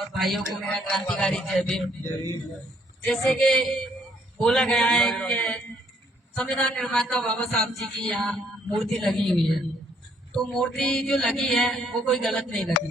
और भाइयों को मेरा क्रांतिकारी जय भीम। जैसे कि बोला गया है कि संविधान निर्माता बाबा साहब जी की यहाँ मूर्ति लगी हुई है, तो मूर्ति जो लगी है वो कोई गलत नहीं लगी,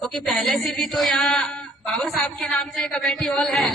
क्योंकि पहले से भी तो यहाँ बाबा साहब के नाम से कमेटी हॉल है।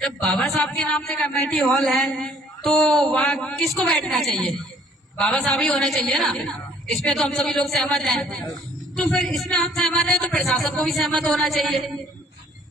जब बाबा साहब के नाम से कमेटी हॉल है तो वहाँ किसको बैठना चाहिए? बाबा साहब ही होना चाहिए ना। इसमें तो हम सभी लोग सहमत हैं। तो फिर इसमें हम सहमत हैं तो प्रशासन को भी सहमत होना चाहिए,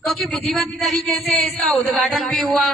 क्योंकि विधिवत तरीके से इसका उद्घाटन भी हुआ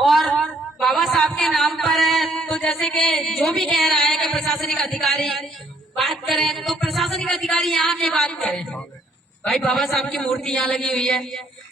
और बाबा साहब के नाम पर है। तो जैसे कि जो भी कह रहा है कि प्रशासनिक अधिकारी बात करें, तो प्रशासनिक अधिकारी यहाँ की बात करें। भाई बाबा साहब की मूर्ति यहाँ लगी हुई है,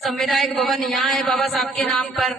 संवैधानिक भवन यहाँ है बाबा साहब के नाम पर,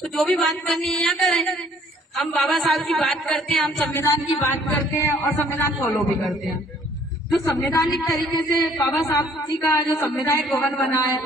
तो जो भी बात करनी है यहाँ करें। हम बाबा साहब की बात करते हैं, हम संविधान की बात करते हैं और संविधान फॉलो भी करते हैं। जो संवैधानिक तरीके से बाबा साहब जी का जो संवैधानिक भवन बना है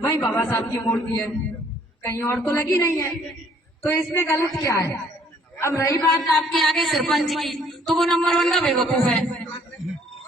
वही बाबा साहब की मूर्ति है, कहीं और तो लगी नहीं है। तो इसमें गलत क्या है? अब रही बात आपके आगे सरपंच की, तो वो नंबर 1 का बेवकूफ है,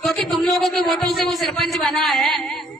क्योंकि तुम लोगों के वोटों से वो सरपंच बना है।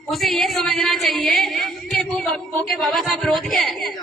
उसे ये समझना चाहिए कि वो के बाबा साहब विरोधी है।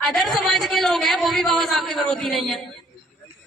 अदर समाज के लोग हैं वो भी बाबा साहब के विरोधी नहीं है।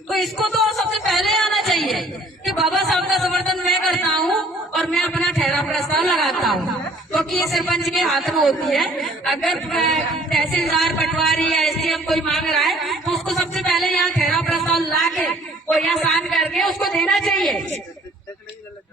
तो इसको तो सबसे पहले आना चाहिए कि बाबा साहब का समर्थन मैं करता हूँ और मैं अपना ठहरा प्रस्ताव लगाता हूँ, क्योंकि ये सरपंच के हाथ में होती है। अगर तहसीलदार, पटवारी या एसडीएम कोई मांग रहा है तो उसको सबसे पहले यहाँ ठहरा प्रस्ताव ला के और यहाँ साइन करके उसको देना चाहिए।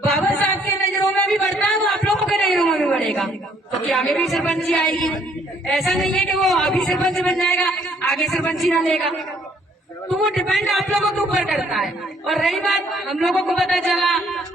बाबा साहब के नजरों में भी बढ़ता है तो आप लोगों के नजरों में भी बढ़ेगा, क्योंकि आगे भी सरपंच ही आएगी। ऐसा नहीं है कि वो अभी सरपंच बन जाएगा आगे सरपंच ही ना लेगा, तो वो डिपेंड आप लोगों के ऊपर करता है। और रही बात, हम लोगों को पता चला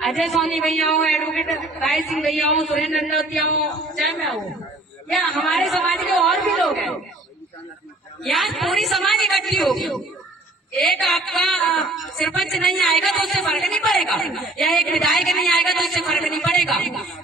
अजय सोनी भैया हो, एडवोकेट राय सिंह भैया हो, सुरेंद्र नंदोतिया हो, चाहे मैं हूँ या हमारे समाज के और भी लोग हैं, यहाँ पूरी समाज इकट्ठी होगी। एक आपका सरपंच नहीं आएगा तो उससे फर्क नहीं पड़ेगा, या एक विधायक नहीं आएगा तो उससे फर्क नहीं पड़ेगा,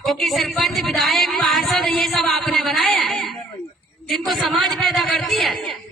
क्योंकि सरपंच, विधायक, पार्षद ये सब आपने बनाए हैं जिनको समाज पैदा करती है।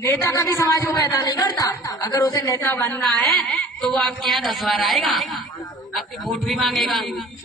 नेता कभी समाज को पैदा नहीं करता। अगर उसे नेता बनना है तो वो आपके यहाँ 10 बार आएगा, आपके वोट भी मांगेगा।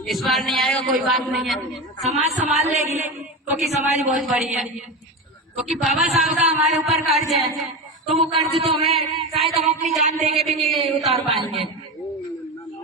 इस बार नहीं आएगा कोई बात नहीं है, समाज संभाल लेगी, क्योंकि समाज बहुत बड़ी है। क्योंकि बाबा साहब का हमारे ऊपर कर्ज है, तो वो कर्ज तो हमें शायद हम अपनी जान देके भी नहीं उतार पाएंगे।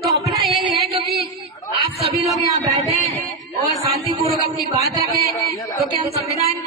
तो अपना यही है, क्योंकि आप सभी लोग यहाँ बैठे और शांतिपूर्वक अपनी बात रखें, क्योंकि हम संविधान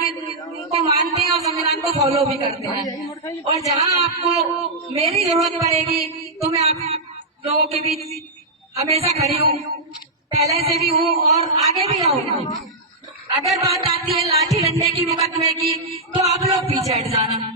को मानते हैं और संविधान को फॉलो भी करते हैं। और जहाँ आपको मेरी जरूरत पड़ेगी तो मैं आप लोगों के बीच हमेशा खड़ी हूँ, पहले से भी हूँ और आगे भी रहूंगी। अगर बात आती है लाठी डंडे की, मुकदमे की, तो आप लोग पीछे हट जाना।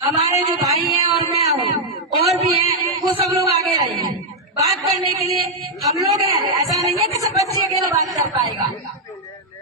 हमारे जो भाई हैं और मैं हूँ और भी हैं, वो सब लोग आगे रहिए। बात करने के लिए हम लोग हैं, ऐसा नहीं है कि सब बच्चे अकेले बात कर पाएगा।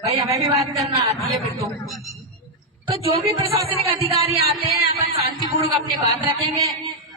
भाई हमें भी बात करना आती है फिर तो जो भी प्रशासनिक अधिकारी आते हैं अपन शांतिपूर्वक अपनी बात रखेंगे।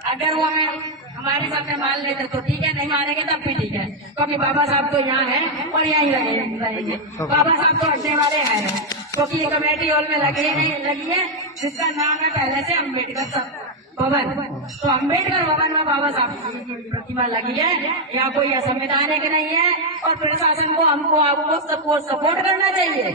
अगर वो हमें हमारे सामने मान लेते तो ठीक है, नहीं मानेंगे तब भी ठीक है, क्योंकि बाबा साहब तो यहाँ हैं और यहीं रहेंगे। बाबा साहब तो हटने वाले हैं, क्योंकि ये कमेटी हॉल में लगी है जिसका नाम है पहले से अम्बेडकर भवन। तो अम्बेडकर भवन में बाबा साहब की प्रतिमा लगी है। यहाँ कोई असंवैधानिक नहीं है और प्रशासन को हमको आपको सपोर्ट करना चाहिए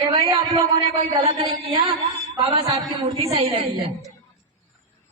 कि भाई आप लोगों ने कोई गलत नहीं किया, बाबा साहब की मूर्ति सही लगी है।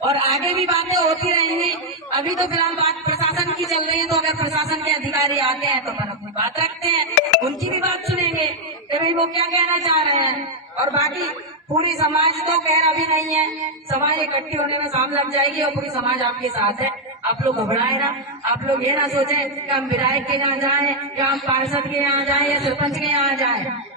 और आगे भी बातें होती रहेंगी। अभी तो फिलहाल बात प्रशासन की चल रही है, तो अगर प्रशासन के अधिकारी आते हैं तो अपन अपनी बात रखते हैं, उनकी भी बात सुनेंगे कि भाई वो क्या कहना चाह रहे हैं। और बाकी पूरी समाज तो खैर अभी नहीं है, समाज इकट्ठी होने में शाम लग जाएगी और पूरी समाज आपके साथ है। आप लोग घबराए ना, आप लोग ये ना सोचे कि हम विधायक के यहाँ जाए या हम पार्षद के यहाँ जाए या सरपंच के यहाँ जाए।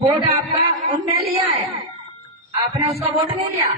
वोट आपका उनने लिया है, आपने उसका वोट नहीं लिया।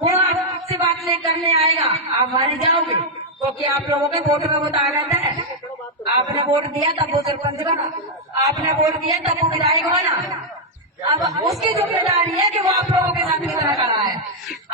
वो आपसे बात करने आएगा, आप मारे जाओगे, क्योंकि आप लोगों के वोट में वो ताकत है। आपने वोट दिया तब वो सरपंच बना, आपने वोट दिया तब वो विधायक बना। अब उसकी जिम्मेदारी है कि वो आप लोगों के साथ किस तरह करा है।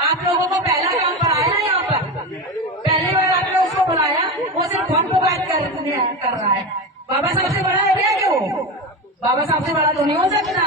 आप लोगों को पहला काम कराया ना, यहाँ पर पहली बार आपने उसको बुलाया, वो सिर्फ फोन को बात कर रहा है। बाबा साहब से बड़ा हो गया क्यों? बाबा साहब से बड़ा तो नहीं हो सकता,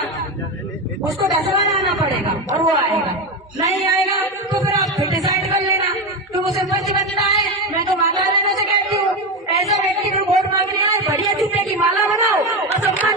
उसको 10 बार आना पड़ेगा और वो आएगा। नहीं आएगा तो फिर आप फिर डिसाइड कर लेना कि वो सरपंच बनता है। मैं तो माला लेने से कहती हूँ, ऐसा व्यक्ति को वोट मांगने आए, बढ़िया जूते की माला बनाओ और सम्मान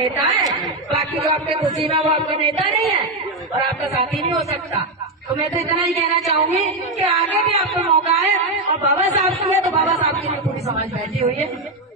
नेता है, बाकी जो आपके खुशी में वो आपका नेता नहीं है और आपका साथी नहीं हो सकता। तो मैं तो इतना ही कहना चाहूंगी कि आगे भी आपको मौका है, और बाबा साहब की है तो बाबा साहब के लिए पूरी समाज बैठी हुई है,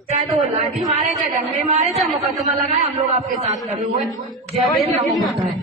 चाहे तो लाठी मारे, चाहे डंडे मारे, चाहे मुकदमा लगाए, हम लोग आपके साथ खड़े हुए हैं। जय भीम, नमो बुद्धाय।